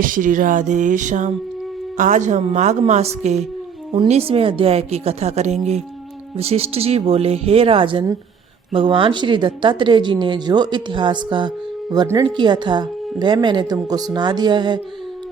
जय श्री राधे श्याम। आज हम माघ मास के 19वें अध्याय की कथा करेंगे। वशिष्ठ जी बोले, हे राजन, भगवान श्री दत्तात्रेय जी ने जो इतिहास का वर्णन किया था वह मैंने तुमको सुना दिया है।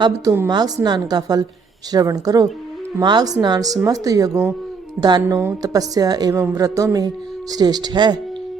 अब तुम माघ स्नान का फल श्रवण करो। माघ स्नान समस्त यज्ञों, दानों, तपस्या एवं व्रतों में श्रेष्ठ है।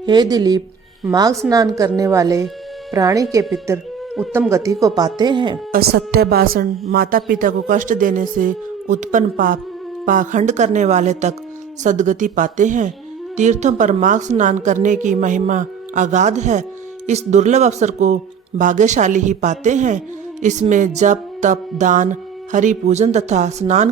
हे दिलीप, माघ स्नान करने वाले प्राणी के पितर उत्तम गति को पाते हैं। असत्य भाषण, माता पिता को कष्ट देने से उत्पन्न पाप, पाखंड करने वाले तक सद्गति पाते हैं। तीर्थों पर माघ स्नान करने की महिमा अगाध है। इस दुर्लभ अवसर को भाग्यशाली ही पाते हैं। इसमें जप, तप, दान, हरि पूजन तथा स्नान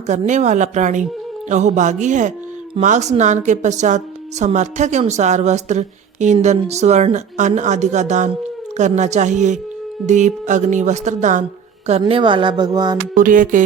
करने वाला प्राणी अहोभागी है। माघ स्नान के पश्चात सामर्थ्य के अनुसार वस्त्र, ईंधन, स्वर्ण, अन्न आदि का दान करना चाहिए। दीप, अग्नि, वस्त्र दान करने वाला भगवान सूर्य के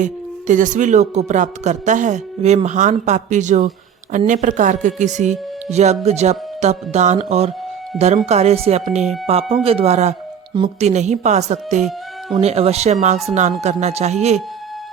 तेजस्वी लोक को प्राप्त करता है। वे महान पापी जो अन्य प्रकार के किसी यज्ञ, जप, तप, दान और धर्म कार्य से अपने पापों के द्वारा मुक्ति नहीं पा सकते, उन्हें अवश्य माघ स्नान करना चाहिए।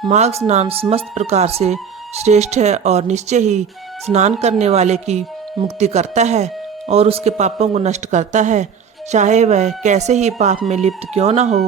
माघ स्नान समस्त प्रकार से श्रेष्ठ है और निश्चय ही स्नान करने वाले की मुक्ति करता है और उसके पापों को नष्ट करता है। चाहे वह कैसे ही पाप में लिप्त क्यों न हो,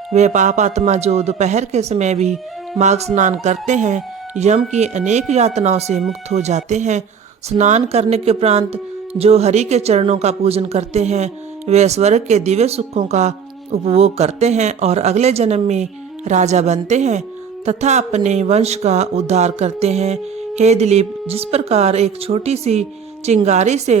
वे पाप आत्मा जो दोपहर के समय भी माघ स्नान करते हैं, यम की अनेक यातनाओं से मुक्त हो जाते हैं। स्नान करने के उपरांत जो हरि के चरणों का पूजन करते हैं, वे स्वर्ग के दिव्य सुखों का उपभोग करते हैं और अगले जन्म में राजा बनते हैं तथा अपने वंश का उद्धार करते हैं। हे दिलीप, जिस प्रकार एक छोटी सी चिंगारी से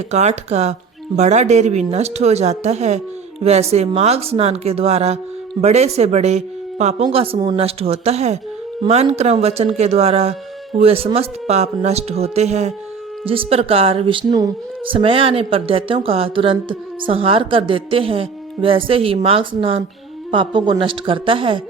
काठ का बड़ा ढेर भी नष्ट हो जाता है, वैसे माघ स्नान के द्वारा बड़े से बड़े पापों का समूह नष्ट होता है। मन, क्रम, वचन के द्वारा हुए समस्त पाप नष्ट होते हैं। जिस प्रकार विष्णु समय आने पर दैत्यों का तुरंत संहार कर देते हैं, वैसे ही माघ स्नान पापों को नष्ट करता है।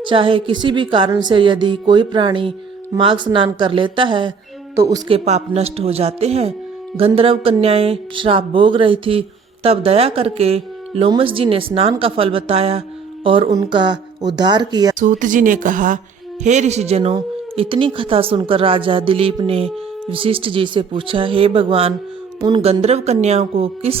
चाहे किसी भी कारण से यदि कोई प्राणी माघ स्नान कर लेता है तो उसके पाप नष्ट हो जाते हैं। गंधर्व कन्याएं श्राप भोग रही थी, तब दया करके लोमस जी ने स्नान का फल बताया और उनका उद्धार किया। सूत जी ने कहा, हे ऋषिजनों, इतनी कथा सुनकर राजा दिलीप ने वशिष्ठ जी से पूछा, हे भगवान, उन गंधर्व कन्याओं को किस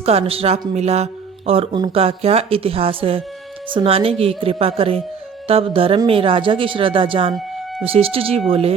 कारण श्राप मिला और उनका क्या इतिहास है, सुनाने की कृपा करें। तब धर्म में राजा की श्रद्धा जान वशिष्ठ जी बोले,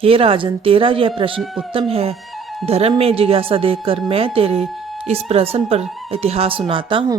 हे राजन, तेरा यह प्रश्न उत्तम है। धर्म में जिज्ञासा देखकर मैं तेरे इस प्रश्न पर इतिहास सुनाता हूँ।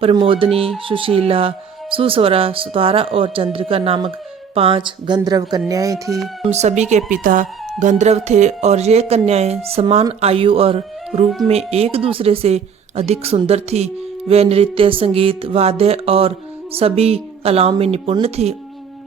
प्रमोदनी, सुशीला, सुस्वरा, सुतारा और चंद्रिका नामक 5 गंधर्व कन्याएं थी। उन सभी के पिता गंधर्व थे और ये कन्याएं समान आयु और रूप में एक दूसरे से अधिक सुंदर थी। वे नृत्य, संगीत, वाद्य और सभी कलाओं में निपुण थी।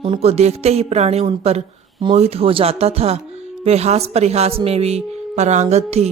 उनको देखते ही प्राणी उन पर मोहित हो जाता था। वे हास परिहास में भी पारंगत थी।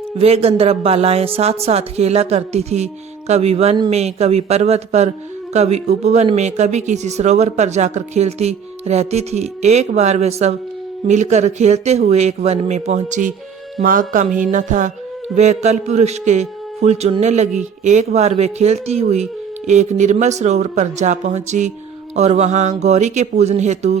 वे गंधर्व बालाएं साथ साथ खेला करती थी, कभी वन में, कभी पर्वत पर, कभी उपवन में, कभी किसी सरोवर पर जाकर खेलती रहती थी। एक बार वे सब मिलकर खेलते हुए एक वन में पहुंची। माघ का महीना था। वे कल्पवृक्ष के फूल चुनने लगी। एक बार वे खेलती हुई एक निर्मल सरोवर पर जा पहुंची और वहां गौरी के पूजन हेतु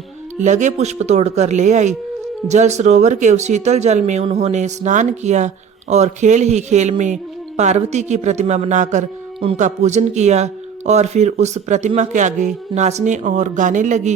लगे पुष्प तोड़कर ले आई। जल सरोवर के उस शीतल जल में उन्होंने स्नान किया और खेल ही खेल में पार्वती की प्रतिमा बनाकर उनका पूजन किया और फिर उस प्रतिमा के आगे नाचने और गाने लगी।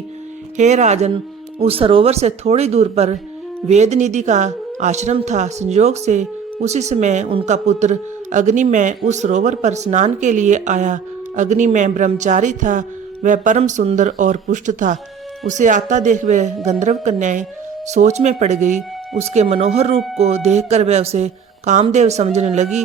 हे राजन, उस सरोवर से थोड़ी दूर पर वेदनिधि का आश्रम था। संयोग से उसी समय उनका पुत्र अग्निमय उस सरोवर पर स्नान के लिए आया। अग्निमय ब्रह्मचारी था। वह परम सुंदर और पुष्ट था। उसे आता देख वह गंधर्व कन्याएं सोच में पड़ गई। उसके मनोहर रूप को देखकर वह उसे कामदेव समझने लगी।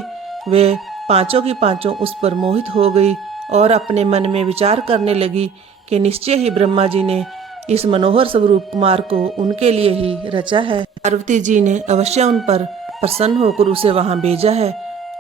वे पांचों की पांचों उस पर मोहित हो गई और अपने मन में विचार करने लगी कि निश्चय ही ब्रह्मा जी ने इस मनोहर स्वरूप कुमार को उनके लिए ही रचा है। पार्वती जी ने अवश्य उन पर प्रसन्न होकर उसे वहां भेजा है।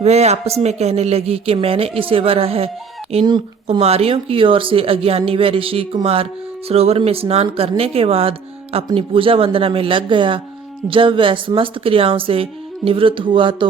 वे आपस में कहने लगी कि मैंने इसे वरा है। इन कुमारियों की ओर से अज्ञानी व ऋषि कुमार सरोवर में स्नान करने के बाद अपनी पूजा वंदना में लग गया। जब वह समस्त क्रियाओं से निवृत्त हुआ तो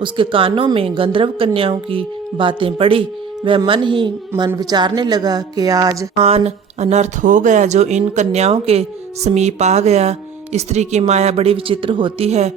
उसके कानों में गंधर्व कन्याओं की बातें पड़ी। वह मन ही मन विचारने लगा कि आज आन अनर्थ हो गया जो इन कन्याओं के समीप आ गया। स्त्री की माया बड़ी विचित्र होती है,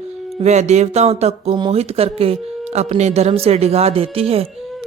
वह देवताओं तक को मोहित करके अपने धर्म से डिगा देती है।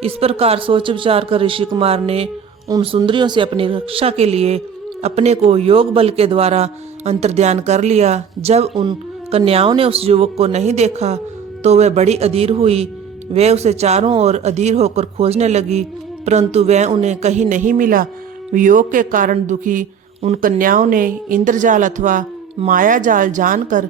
इस प्रकार सोच विचार कर ऋषि कुमार ने उन सुंदरियों से अपनी रक्षा के लिए अपने को योग बल के द्वारा अंतर्ध्यान कर लिया। जब उन कन्याओं ने उस युवक को नहीं देखा तो वह बड़ी अधीर हुई। वह उसे चारों ओर अधीर होकर खोजने लगी, परंतु वह उन्हें कहीं नहीं मिला। वियोग के कारण दुखी उन कन्याओं ने इंद्रजाल अथवा माया जाल जानकर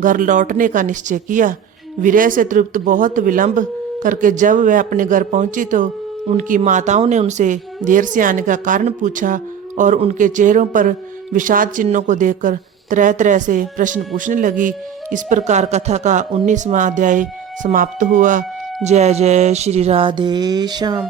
घर लौटने का निश्चय किया। विरह से तृप्त बहुत विलंब करके जब वह अपने घर पहुंची तो उनकी माताओं ने उनसे देर से आने का कारण पूछा और उनके चेहरों पर विषाद चिन्हों को देखकर तरह तरह से प्रश्न पूछने लगी। इस प्रकार कथा का 19वां अध्याय समाप्त हुआ। जय जय श्री राधे श्याम।